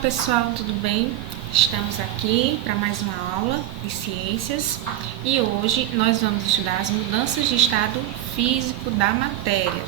pessoal, tudo bem? Estamos aqui para mais uma aula de ciências e hoje nós vamos estudar as mudanças de estado físico da matéria.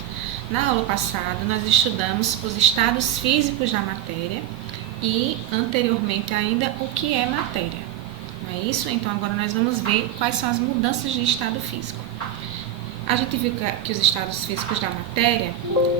Na aula passada nós estudamos os estados físicos da matéria e anteriormente ainda o que é matéria. Não é isso? Então agora nós vamos ver quais são as mudanças de estado físico. A gente viu que os estados físicos da matéria,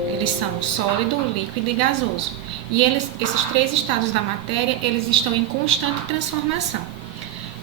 eles são sólido, líquido e gasoso. E esses três estados da matéria, eles estão em constante transformação.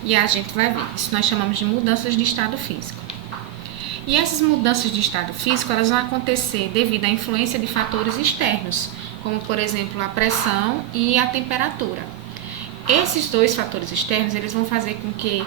E a gente vai ver, isso nós chamamos de mudanças de estado físico. E essas mudanças de estado físico, elas vão acontecer devido à influência de fatores externos, como por exemplo a pressão e a temperatura. Esses dois fatores externos, eles vão fazer com que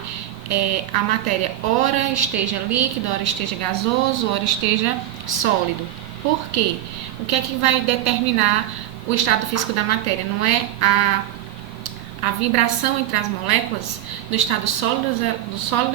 a matéria ora esteja líquido, ora esteja gasoso, ora esteja sólido. Por quê? O que é que vai determinar o estado físico da matéria? Não é a vibração entre as moléculas. No estado sólido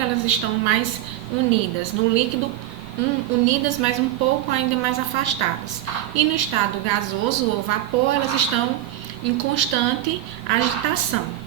elas estão mais unidas, no líquido unidas, mas um pouco ainda mais afastadas. E no estado gasoso ou vapor elas estão em constante agitação.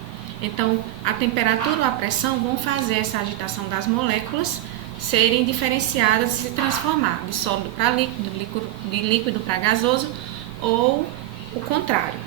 Então, a temperatura ou a pressão vão fazer essa agitação das moléculas serem diferenciadas e se transformar de sólido para líquido, de líquido para gasoso ou o contrário,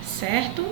certo?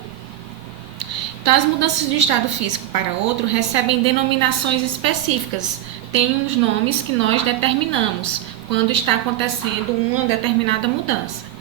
Então, as mudanças de estado físico para outro recebem denominações específicas, tem uns nomes que nós determinamos quando está acontecendo uma determinada mudança.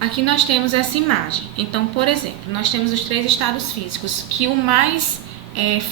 Aqui nós temos essa imagem. Então, por exemplo, nós temos os três estados físicos, que o mais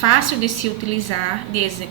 fácil de se utilizar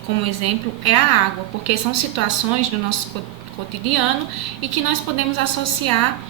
como exemplo é a água, porque são situações do nosso cotidiano e que nós podemos associar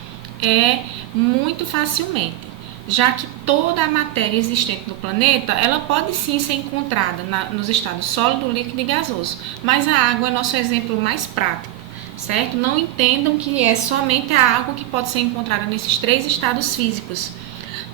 muito facilmente, já que toda a matéria existente no planeta, ela pode sim ser encontrada nos estados sólido, líquido e gasoso, mas a água é nosso exemplo mais prático. Certo? Não entendam que é somente a água que pode ser encontrada nesses três estados físicos.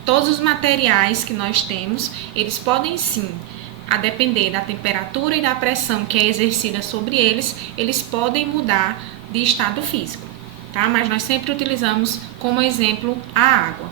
Todos os materiais que nós temos, eles podem sim, a depender da temperatura e da pressão que é exercida sobre eles, eles podem mudar de estado físico, tá? Mas nós sempre utilizamos como exemplo a água.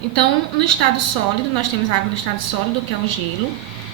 Então, no estado sólido, nós temos a água no estado sólido, que é o gelo,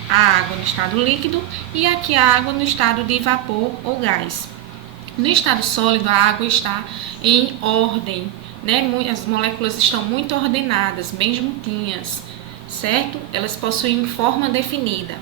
a água no estado líquido e aqui a água no estado de vapor ou gás. No estado sólido, a água está em ordem, né? As moléculas estão muito ordenadas, bem juntinhas, certo? Elas possuem forma definida.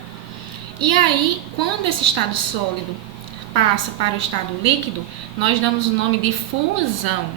E aí, quando esse estado sólido passa para o estado líquido, nós damos o nome de fusão.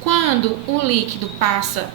Quando o líquido passa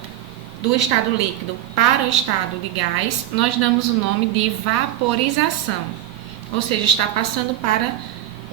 do estado líquido para o estado de gás, nós damos o nome de vaporização, ou seja, está passando para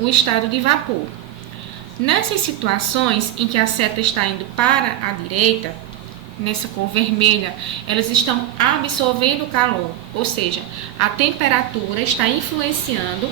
o estado de vapor. Nessas situações em que a seta está indo para a direita, nessa cor vermelha, elas estão absorvendo o calor, ou seja, a temperatura está influenciando,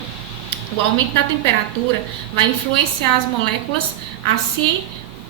o aumento da temperatura vai influenciar as moléculas a se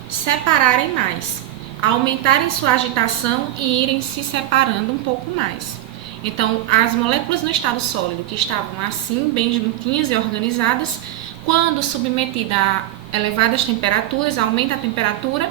separarem mais, a aumentarem sua agitação e irem se separando um pouco mais. Então, as moléculas no estado sólido, que estavam assim, bem juntinhas e organizadas, quando submetida a elevadas temperaturas, aumenta a temperatura,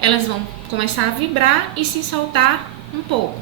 elas vão começar a vibrar e se soltar um pouco.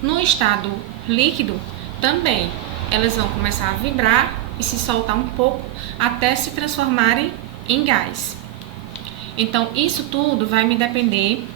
No estado líquido, também, elas vão começar a vibrar e se soltar um pouco até se transformarem em gás. Então, isso tudo vai me depender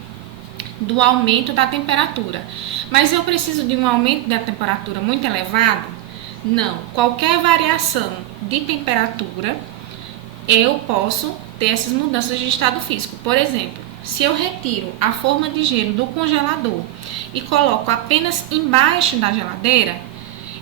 do aumento da temperatura. Mas eu preciso de um aumento da temperatura muito elevado? Não. Qualquer variação de temperatura, eu posso ter essas mudanças de estado físico. Por exemplo, se eu retiro a forma de gelo do congelador e coloco apenas embaixo da geladeira,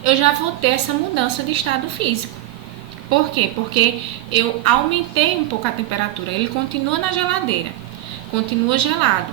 eu já vou ter essa mudança de estado físico. Por quê? Porque eu aumentei um pouco a temperatura. Ele continua na geladeira, continua gelado.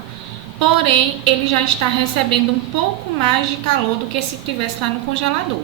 Porém, ele já está recebendo um pouco mais de calor do que se estivesse lá no congelador.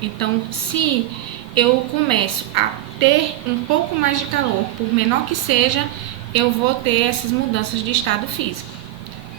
Então, se eu começo a ter um pouco mais de calor, por menor que seja, eu vou ter essas mudanças de estado físico.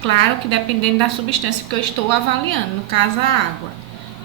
Claro que dependendo da substância que eu estou avaliando, no caso a água,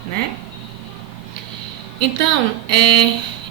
né? Então,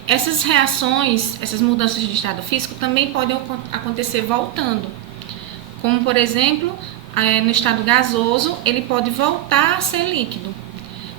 essas reações, essas mudanças de estado físico também podem acontecer voltando. Como, por exemplo, no estado gasoso, ele pode voltar a ser líquido.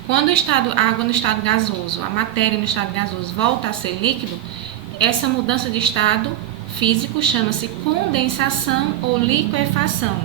Quando a água no estado gasoso, a matéria no estado gasoso volta a ser líquido, essa mudança de estado físico chama-se condensação ou liquefação.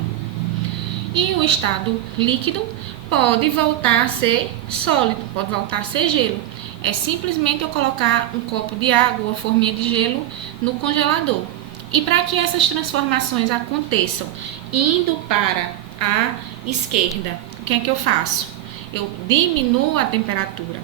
E o estado líquido pode voltar a ser sólido, pode voltar a ser gelo. É simplesmente eu colocar um copo de água ou uma forminha de gelo no congelador. E para que essas transformações aconteçam indo para a esquerda, o que é que eu faço? Eu diminuo a temperatura.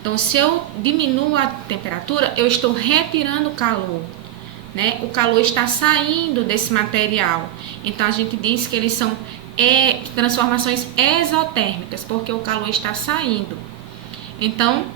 Então, se eu diminuo a temperatura, eu estou retirando o calor, né? O calor está saindo desse material. Então, a gente diz que eles são transformações exotérmicas, porque o calor está saindo. Então,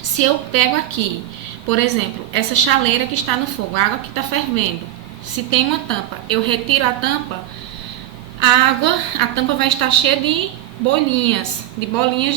se eu pego aqui, por exemplo, essa chaleira que está no fogo, a água que está fervendo, se tem uma tampa, eu retiro a tampa, a tampa vai estar cheia de bolinhas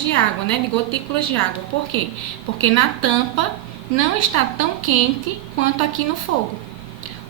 de água, né? De gotículas de água. Por quê? Porque na tampa não está tão quente quanto aqui no fogo.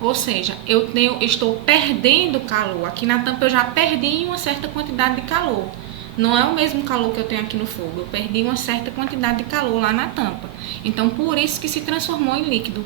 Ou seja, eu estou perdendo calor. Aqui na tampa eu já perdi uma certa quantidade de calor. Não é o mesmo calor que eu tenho aqui no fogo. Eu perdi uma certa quantidade de calor lá na tampa. Então, por isso que se transformou em líquido.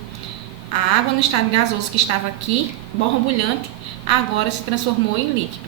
A água no estado gasoso que estava aqui, borbulhante, agora se transformou em líquido.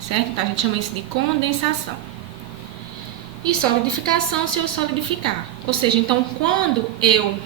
Certo? Então, a gente chama isso de condensação. E solidificação, se eu solidificar. Ou seja, então, quando eu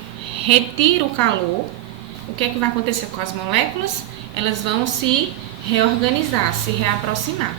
retiro o calor, o que é que vai acontecer com as moléculas? Elas vão se reorganizar, se reaproximar.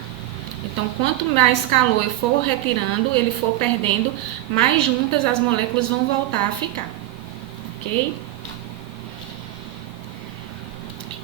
Então, quanto mais calor eu for retirando, ele for perdendo, mais juntas as moléculas vão voltar a ficar. Ok?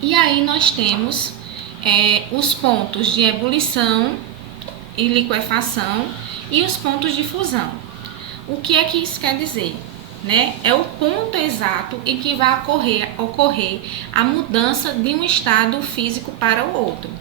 E aí nós temos os pontos de ebulição e liquefação e os pontos de fusão. O que é que isso quer dizer? Né? É o ponto exato em que vai ocorrer a mudança de um estado físico para o outro.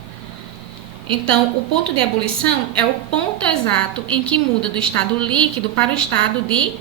Então, o ponto de ebulição é o ponto exato em que muda do estado líquido para o estado de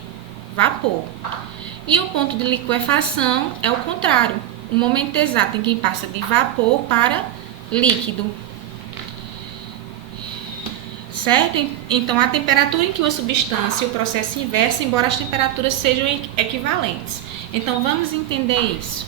vapor. E o ponto de liquefação é o contrário, o momento exato em que passa de vapor para líquido. Certo? Então, a temperatura em que uma substância e o processo inverso, embora as temperaturas sejam equivalentes. Então, vamos entender isso.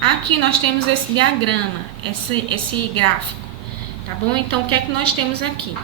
Aqui nós temos esse diagrama, esse gráfico, tá bom? Então, o que é que nós temos aqui?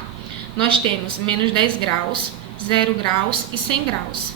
Nós temos menos 10 graus, 0 graus e 100 graus.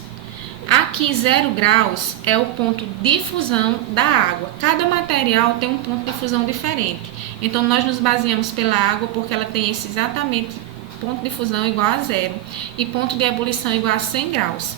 Aqui, 0 graus é o ponto de fusão da água. Cada material tem um ponto de fusão diferente. Então, nós nos baseamos pela água porque ela tem esse exatamente ponto de fusão igual a 0 e ponto de ebulição igual a 100 graus.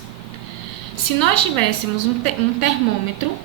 Se nós tivéssemos um termômetro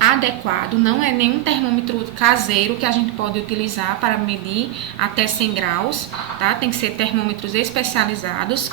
adequado, não é nenhum termômetro caseiro que a gente pode utilizar para medir até 100 graus, tá? Tem que ser termômetros especializados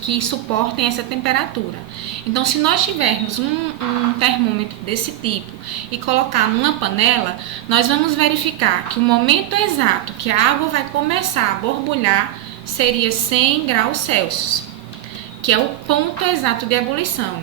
que suportem essa temperatura. Então, se nós tivermos um termômetro desse tipo e colocar numa panela, nós vamos verificar que o momento exato que a água vai começar a borbulhar seria 100 graus Celsius, que é o ponto exato de ebulição.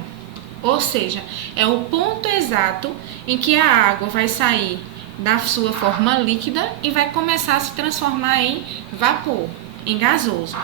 Ou seja, é o ponto exato em que a água vai sair da sua forma líquida e vai começar a se transformar em vapor, em gasoso.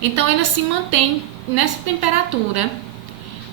Então, ela se mantém nessa temperatura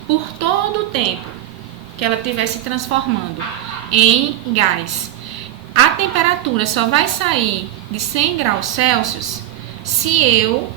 por todo o tempo que ela estiver se transformando em gás. A temperatura só vai sair de 100 graus Celsius se eu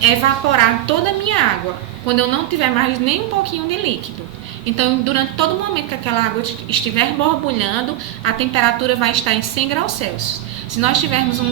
evaporar toda a minha água, quando eu não tiver mais nem um pouquinho de líquido. Então, durante todo o momento que aquela água estiver borbulhando, a temperatura vai estar em 100 graus Celsius. Se nós tivermos um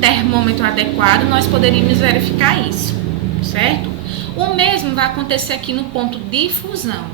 termômetro adequado, nós poderíamos verificar isso, certo? O mesmo vai acontecer aqui no ponto de fusão,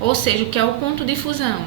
ou seja, o que é o ponto de fusão?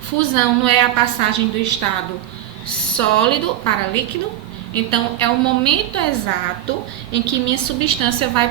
Fusão não é a passagem do estado sólido para líquido, então é o momento exato em que minha substância vai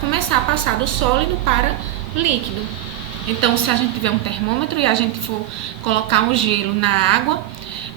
começar a passar do sólido para líquido. Então, se a gente tiver um termômetro e a gente for colocar um gelo na água,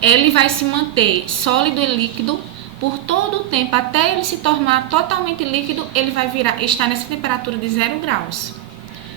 ele vai se manter sólido e líquido por todo o tempo, até ele se tornar totalmente líquido, ele vai estar nessa temperatura de 0 graus,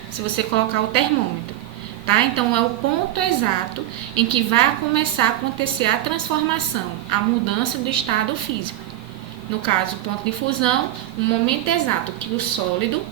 se você colocar o termômetro, tá? Então, é o ponto exato em que vai começar a acontecer a transformação, a mudança do estado físico. No caso, o ponto de fusão, o momento exato que o sólido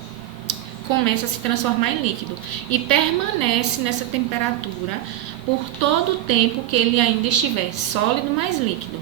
começa a se transformar em líquido e permanece nessa temperatura por todo o tempo que ele ainda estiver sólido mais líquido.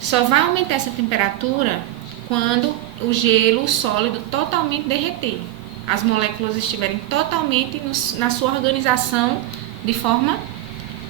Só vai aumentar essa temperatura quando o gelo sólido totalmente derreter, as moléculas estiverem totalmente na sua organização de forma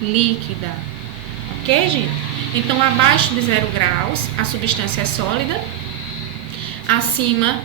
líquida. Ok, gente? Então, abaixo de 0 graus, a substância é sólida. Acima,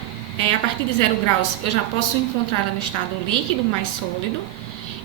a partir de 0 graus, eu já posso encontrá-la no estado líquido mais sólido.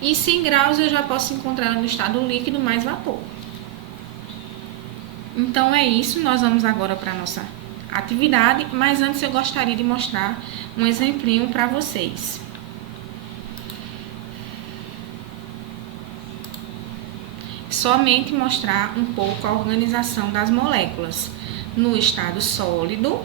E 100 graus, eu já posso encontrá-la no estado líquido mais vapor. Então, é isso. Nós vamos agora para a nossa atividade, mas antes eu gostaria de mostrar um exemplinho para vocês. Somente mostrar um pouco a organização das moléculas no estado sólido,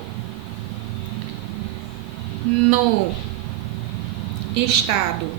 no estado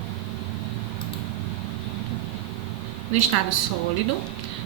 sólido,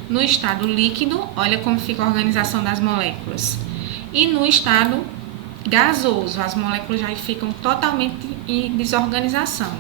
no estado líquido, olha como fica a organização das moléculas. E no estado gasoso, as moléculas já ficam totalmente em desorganização.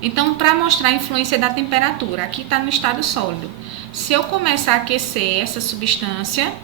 Então, para mostrar a influência da temperatura, aqui está no estado sólido. Se eu começar a aquecer essa substância,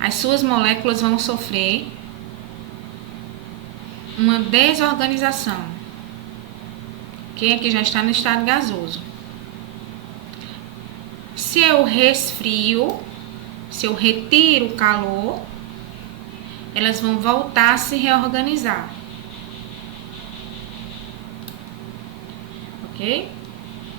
as suas moléculas vão sofrer uma desorganização. Ok? Aqui já está no estado gasoso. Se eu resfrio, se eu retiro o calor, elas vão voltar a se reorganizar. Ok?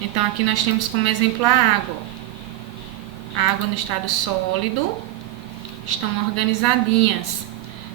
Então, aqui nós temos como exemplo a água. A água no estado sólido estão organizadinhas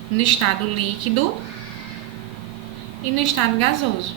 no estado líquido e no estado gasoso.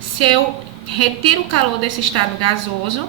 Se eu retiro o calor desse estado gasoso,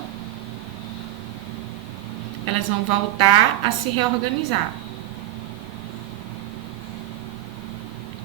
elas vão voltar a se reorganizar.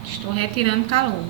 Estou retirando calor.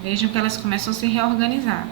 Vejam que elas começam a se reorganizar.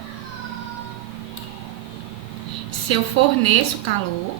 Se eu forneço calor,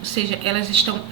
ou seja, elas estão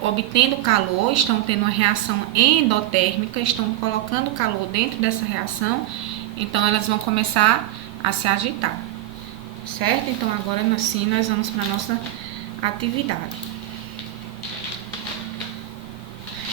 obtendo calor, estão tendo uma reação endotérmica, estão colocando calor dentro dessa reação, então elas vão começar a se agitar, certo? Então, agora assim, nós vamos para a nossa atividade.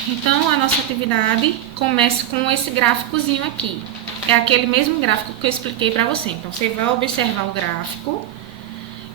Então, a nossa atividade começa com esse gráficozinho aqui. É aquele mesmo gráfico que eu expliquei para você. Então, você vai observar o gráfico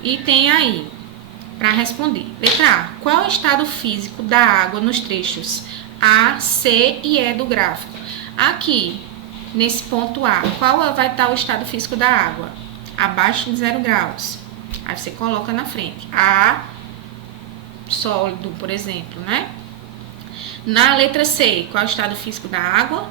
e tem aí, para responder. Letra A. Qual é o estado físico da água nos trechos A, C e E do gráfico? Aqui, nesse ponto A, qual vai estar o estado físico da água? Abaixo de 0 graus. Aí você coloca na frente. A, sólido, por exemplo, né? Na letra C, qual é o estado físico da água?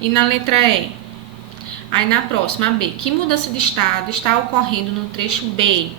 E na letra E? Aí na próxima, B. Que mudança de estado está ocorrendo no trecho B?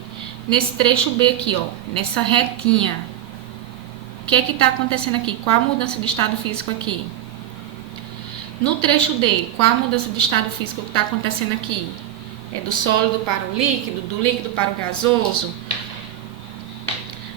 Nesse trecho B aqui, ó, nessa retinha. O que é que está acontecendo aqui? Qual a mudança de estado físico aqui? No trecho D, qual a mudança de estado físico que está acontecendo aqui? É do sólido para o líquido, do líquido para o gasoso?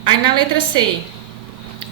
Aí na letra C,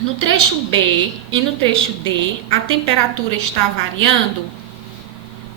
no trecho B e no trecho D, a temperatura está variando?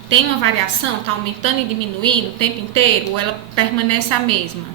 Tem uma variação? Está aumentando e diminuindo o tempo inteiro? Ou ela permanece a mesma?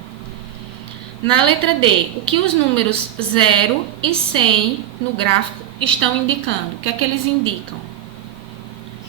Na letra D, o que os números 0 e 100 no gráfico estão indicando? O que é que eles indicam?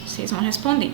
Vocês vão responder.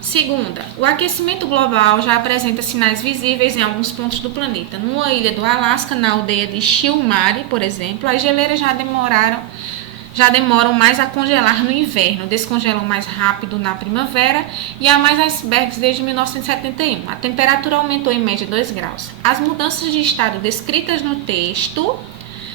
Segunda, o aquecimento global já apresenta sinais visíveis em alguns pontos do planeta. Numa ilha do Alasca, na aldeia de Chilmari, por exemplo, as geleiras já demoram mais a congelar no inverno, descongelam mais rápido na primavera e há mais icebergs desde 1971. A temperatura aumentou em média 2 graus. As mudanças de estado descritas no texto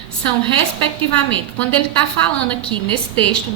são, respectivamente, quando ele está falando aqui nesse texto,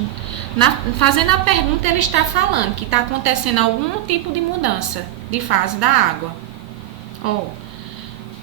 fazendo a pergunta, ele está falando que está acontecendo algum tipo de mudança de fase da água.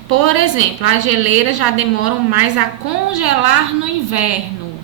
Por exemplo, as geleiras já demoram mais a congelar no inverno.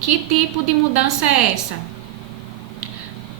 Que tipo de mudança é essa?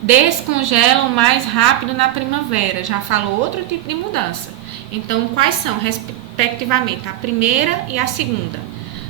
descongelam mais rápido na primavera. Já falou outro tipo de mudança. Então, quais são, respectivamente, a primeira e a segunda?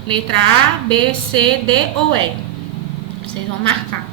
Letra A, B, C, D ou E? Vocês vão marcar.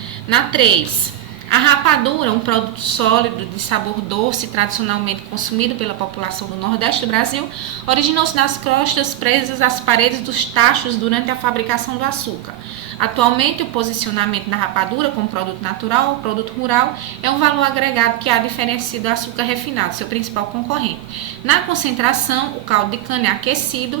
Na 3, a rapadura, um produto sólido de sabor doce, tradicionalmente consumido pela população do Nordeste do Brasil, originou-se das crostas presas às paredes dos tachos durante a fabricação do açúcar. Atualmente, o posicionamento da rapadura como produto natural ou produto rural é um valor agregado que a diferencia do açúcar refinado, seu principal concorrente. Na concentração, o caldo de cana é aquecido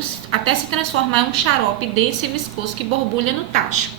até se transformar em um xarope denso e viscoso que borbulha no tacho.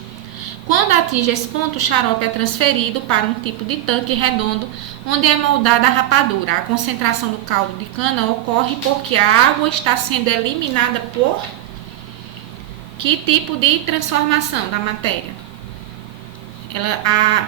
Quando atinge esse ponto, o xarope é transferido para um tipo de tanque redondo, onde é moldada a rapadura. A concentração do caldo de cana ocorre porque a água está sendo eliminada por que tipo de transformação da matéria? A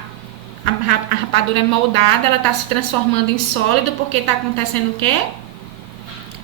rapadura é moldada, ela está se transformando em sólido porque está acontecendo o quê?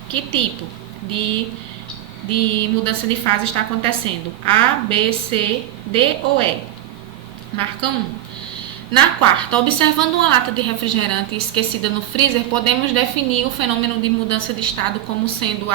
Que tipo de mudança de fase está acontecendo? A, B, C, D ou E? Marca 1. Na 4ª, observando uma lata de refrigerante esquecida no freezer, podemos definir o fenômeno de mudança de estado como sendo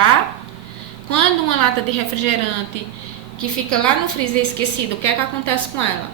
quando uma lata de refrigerante que fica lá no freezer esquecido, o que é que acontece com ela?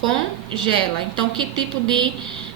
Congela. Então, que tipo de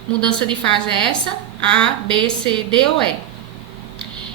mudança de fase é essa? A, B, C, D ou E?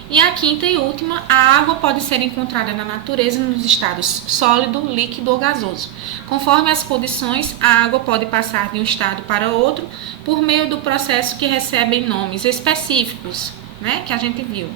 E a 5ª e última, a água pode ser encontrada na natureza nos estados sólido, líquido ou gasoso. Conforme as condições, a água pode passar de um estado para outro por meio do processo que recebem nomes específicos, né, que a gente viu.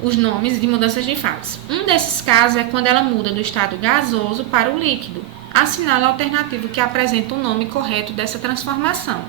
Os nomes de mudanças de fase. Um desses casos é quando ela muda do estado gasoso para o líquido. Assinale a alternativa que apresenta o nome correto dessa transformação.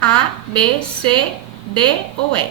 A, B, C, D ou E.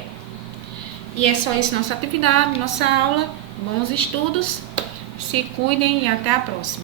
E é só isso nossa atividade, nossa aula. Bons estudos, se cuidem e até a próxima.